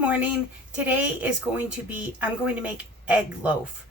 Morning. Today is going to be, I'm going to make egg loaf.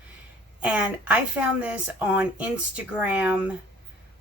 And I found this on Instagram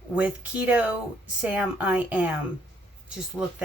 with Keto Sam I Am. Just look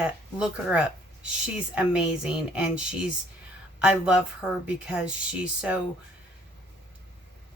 her up. She's amazing, and I love her because she's so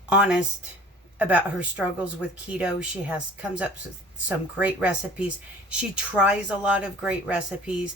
honest about her struggles with keto. She comes up with some great recipes. She tries a lot of great recipes,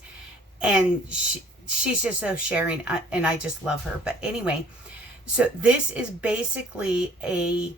and she's just so sharing, and I just love her. But anyway, so this is basically a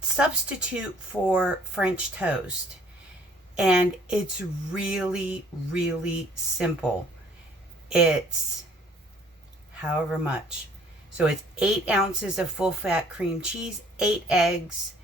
substitute for French toast, and it's really, really simple. It's however much. So it's 8 ounces of full fat cream cheese, 8 eggs,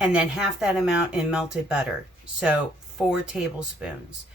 and then half that amount in melted butter. So 4 tablespoons.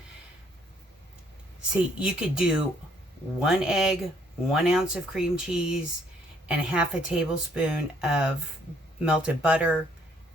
See, you could do 1 egg, 1 ounce of cream cheese, and half a tablespoon of melted butter,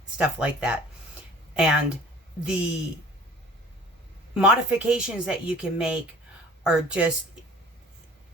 stuff like that. And the modifications that you can make are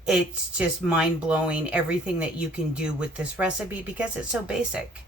it's just mind-blowing, everything that you can do with this recipe because it's so basic.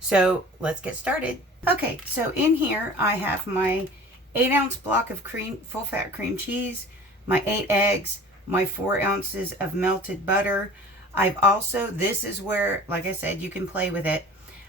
So let's get started. Okay, so in here I have my 8-ounce block of full fat cream cheese, my 8 eggs, my 4 ounces of melted butter. This is where, like I said, you can play with it.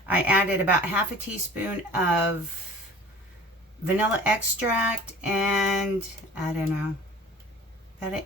I added about half a teaspoon of vanilla extract and, I don't know, about an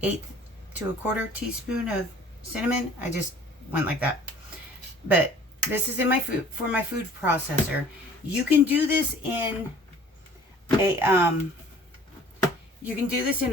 1/8 to 1/4 teaspoon of cinnamon. I just went like that. But this is in my food processor. You can do this in a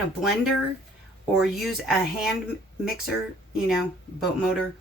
blender, or use a hand mixer, boat motor,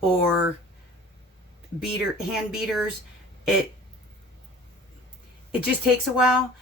or hand beaters. It just takes a while.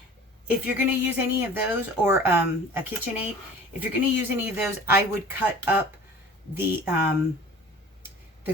If you're going to use any of those, or a KitchenAid, if you're going to use any of those, I would cut up the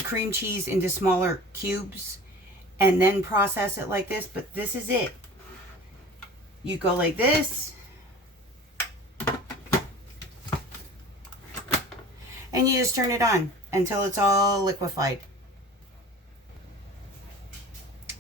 cream cheese into smaller cubes and then process it like this. But this is it. You go like this, and you just turn it on until it's all liquefied.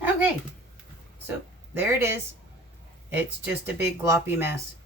Okay, so there it is. It's just a big gloppy mess.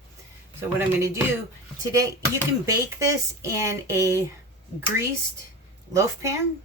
So what I'm going to do today, you can bake this in a greased loaf pan,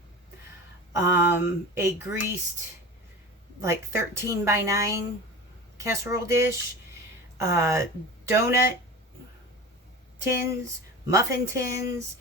a greased like 13 by 9 casserole dish, donut tins, muffin tins,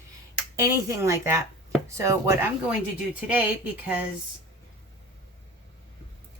anything like that. So what I'm going to do today, because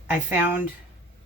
I found,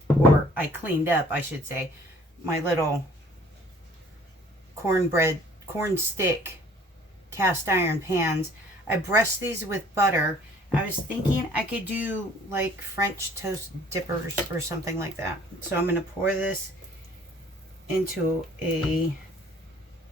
or I cleaned up, I should say, my little corn stick cast iron pans. I brushed these with butter. I was thinking I could do like French toast dippers or something like that. So I'm going to pour this into a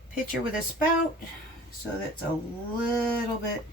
pitcher with a spout, so that's a little bit,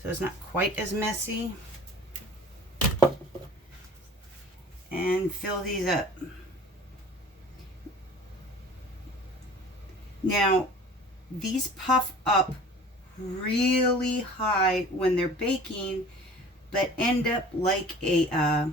so it's not quite as messy. And fill these up. Now, these puff up really high when they're baking, but end up like a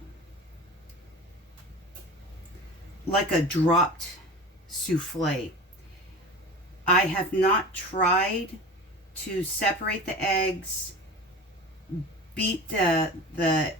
dropped souffle. I have not tried to separate the eggs, beat the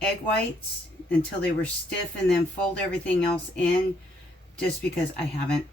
egg whites until they were stiff, and then fold everything else in, just because I haven't.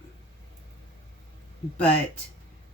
But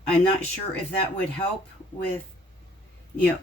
I'm not sure if that would help with, I'm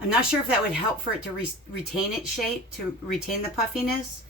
not sure if that would help for it to retain its shape, to retain the puffiness,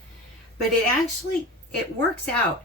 but it works out.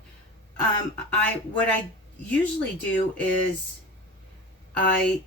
What I usually do is I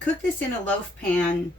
cook this in a loaf pan,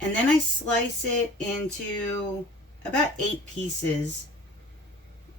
and then I slice it into about 8 pieces.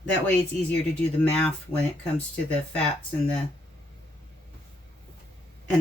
That way it's easier to do the math when it comes to the fats and the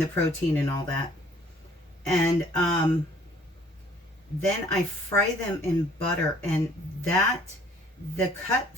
protein and all that. And then I fry them in butter, and the cut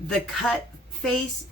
The cut face,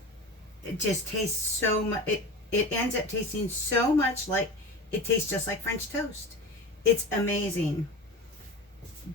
it just tastes so much. It ends up tasting so much like, it tastes just like French toast. It's amazing.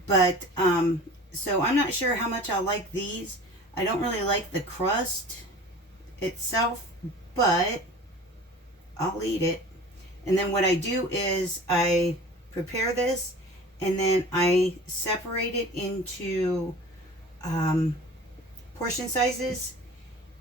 But so I'm not sure how much I'll like these. I don't really like the crust itself, but I'll eat it. And then what I do is I prepare this, and then I separate it into portion sizes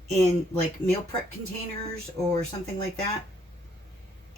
in like meal prep containers or something like that,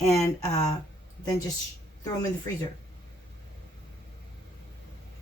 and then just throw them in the freezer.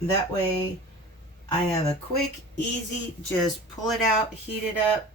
That way I have a quick, easy, just pull it out, heat it up,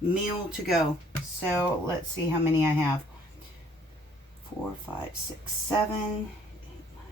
meal to go. So let's see how many I have. 4, 5, 6, 7, 8, 9,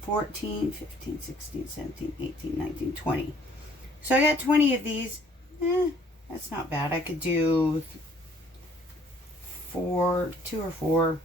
14, 15, 16, 17, 18, 19, 20. So I got 20 of these. That's not bad. I could do 2 or 4.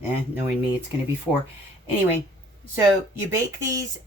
Knowing me, it's going to be 4. Anyway, so you bake these,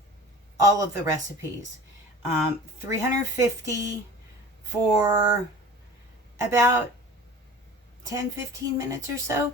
all of the recipes. 350 for about 10-15 minutes or so.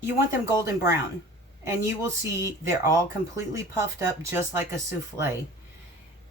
You want them golden brown, and you will see they're all completely puffed up just like a souffle.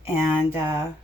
And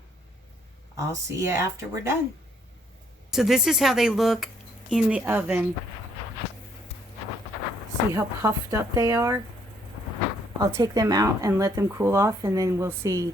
I'll see you after we're done. So this is how they look in the oven. See how puffed up they are? I'll take them out and let them cool off, and then we'll see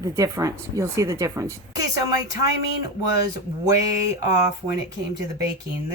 the difference. You'll see the difference. Okay, so my timing was way off when it came to the baking.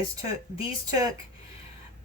These took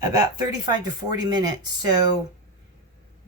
about 35 to 40 minutes, so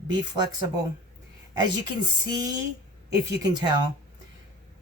be flexible. As you can see, if you can tell,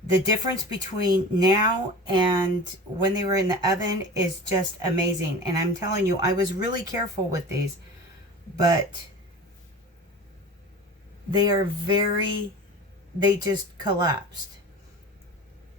the difference between now and when they were in the oven is just amazing. And I'm telling you, I was really careful with these, but they just collapsed.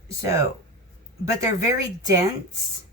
So, but they're very dense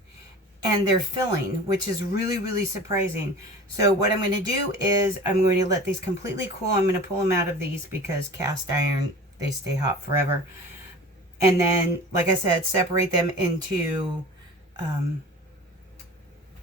and they're filling, which is really, really surprising. So what I'm going to do is I'm going to let these completely cool. I'm going to pull them out of these because cast iron, they stay hot forever. And then, like I said, separate them into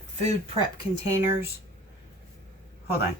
food prep containers. Hold on.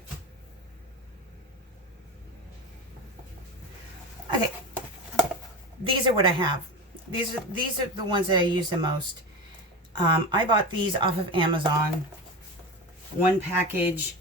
Okay, these are what I have. These are the ones that I use the most. I bought these off of Amazon. One package.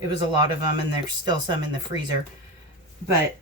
It was a lot of them, and there's still some in the freezer. But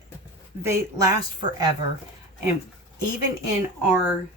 they last forever. And even in our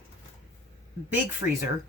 big freezer,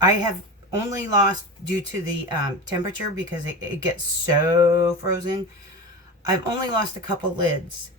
I have only lost due to the temperature, because it gets so frozen. I've only lost a couple lids.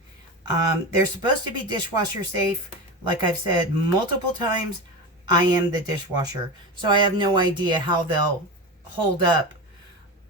They're supposed to be dishwasher safe. Like I've said multiple times, I am the dishwasher, so I have no idea how they'll hold up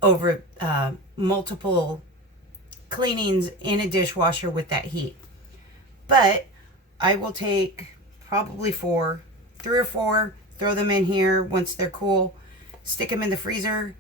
over multiple cleanings in a dishwasher with that heat. But I will take probably 3 or 4, throw them in here once they're cool, stick them in the freezer,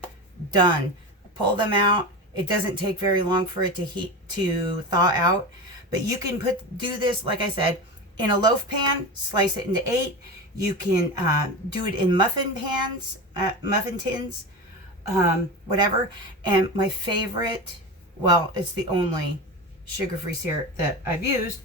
done. Pull them out. It doesn't take very long for it to thaw out. But you can do this, like I said, in a loaf pan, slice it into 8. You can do it in muffin pans, muffin tins, whatever. And my favorite, well, it's the only sugar-free syrup that I've used,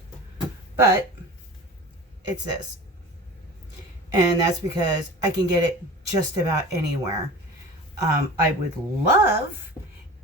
but it's this. And that's because I can get it just about anywhere. I would love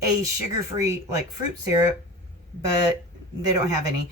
a sugar-free, like, fruit syrup, but they don't have any.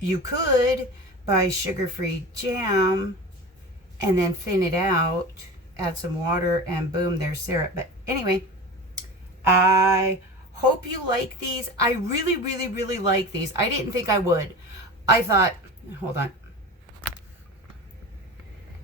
You could buy sugar-free jam and then thin it out, add some water, and boom, there's syrup. But anyway, I hope you like these. I really, really, really like these. I didn't think I would. I thought, hold on.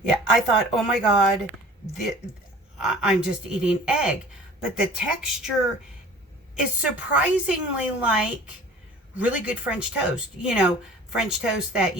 Yeah, I thought, oh my God, I'm just eating egg. But the texture is surprisingly like really good French toast. You know, French toast that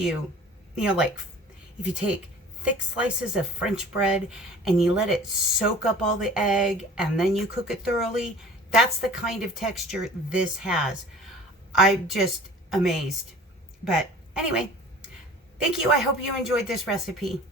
like if you take thick slices of French bread and you let it soak up all the egg and then you cook it thoroughly, that's the kind of texture this has. I'm just amazed. But Anyway, thank you. I hope you enjoyed this recipe.